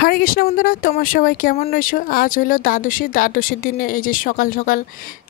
হরে কৃষ্ণ বন্ধুরা, তোমার সবাই কেমন রয়েছো? আজ হলো দ্বাদশীর দিনে এই যে সকাল সকাল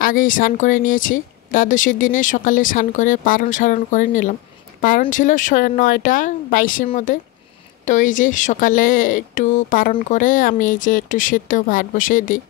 আগেই স্নান করে নিয়েছি। দ্বাদশীর দিনে সকালে স্নান করে পারণ সারণ করে নিলাম। পারণ ছিল 9:22-এর মধ্যে। তো এই যে সকালে একটু পারণ করে আমি এই যে একটু সেদ্ধ ভাত বসিয়ে দিই,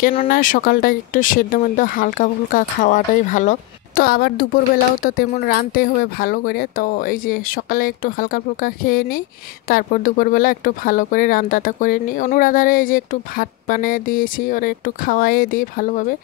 কেননা সকালটা একটু সেদ্ধ মধ্যে হালকা ফুলকা খাওয়াটাই ভালো। তো আবার দুপুরবেলাও তো তেমন রাঁধতে হবে ভালো করে, তো এই যে সকালে একটু হালকা ফুলকা খেয়ে নিই, তারপর দুপুরবেলা একটু ভালো করে রান্নাটা করে নিই। অনুরাধারে এই যে একটু ভাত বানিয়ে দিয়েছি, ওরে একটু খাওয়াইয়ে দিই ভালোভাবে।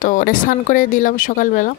তো ওরে স্নান করে দিলাম সকালবেলা,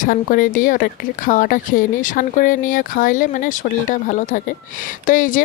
স্নান করে দিয়ে ওরা একটু খাওয়াটা খেয়ে নিই। স্নান করে নিয়ে খাওয়াইলে মানে শরীরটা ভালো থাকে। তো এই যে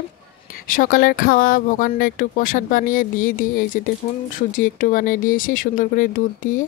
সকালের খাওয়া ভগবানরা একটু প্রসাদ বানিয়ে দিয়ে দিই। এই যে দেখুন, সুজি একটু বানিয়ে দিয়েছি সুন্দর করে দুধ দিয়ে।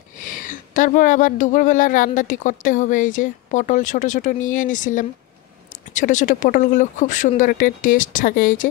তারপর আবার দুপুরবেলার রান্নাটি করতে হবে। এই যে পটল ছোট ছোট নিয়ে এনেছিলাম। ছোট ছোট পটলগুলো খুব সুন্দর একটা টেস্ট থাকে। এই যে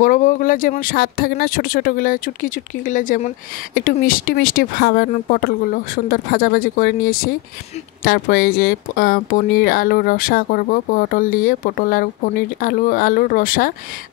বড় বড়গুলো যেমন স্বাদ থাকে না, ছোট ছোটোগুলো চুটকি চুটকিগুলো যেমন একটু মিষ্টি মিষ্টি ভাবানো পটলগুলো সুন্দর ভাজাভাজি করে নিয়েছি। তারপর এই যে পনির আলুর রসা করব পটল দিয়ে, পটল আর পনির আলুর রসা।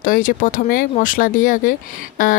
তো এই যে প্রথমে মশলা দিয়ে আগে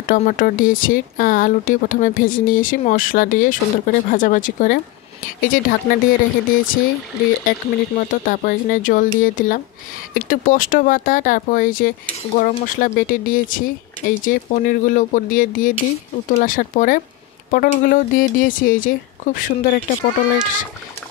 টমেটো দিয়েছি, আলুটি প্রথমে ভেজে নিয়েছি মশলা দিয়ে সুন্দর করে ভাজাভাজি করে। এই যে ঢাকনা দিয়ে রেখে দিয়েছি 1 মিনিট মতো। তারপর এখানে জল দিয়ে দিলাম একটু পোস্ত বাটা। তারপর এই যে গরম মশলা বেটে দিয়েছি। এই যে পনিরগুলো উপর দিয়ে দিই উতল আসার পরে পটলগুলোও দিয়ে দিয়েছি। এই যে খুব সুন্দর একটা পটলের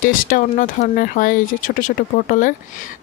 টেস্টটা অন্য ধরনের হয় এই যে ছোট ছোট পটলের।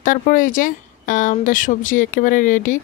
তারপর এই যে আমাদের সবজি একেবারে রেডি।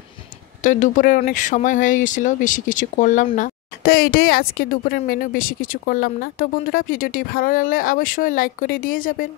তো দুপুরের অনেক সময় হয়ে গেছিলো, বেশি কিছু করলাম না। তো এইটাই আজকে দুপুরের মেনু, বেশি কিছু করলাম না। তো বন্ধুরা, ভিডিওটি ভালো লাগলে অবশ্যই লাইক করে দিয়ে যাবেন।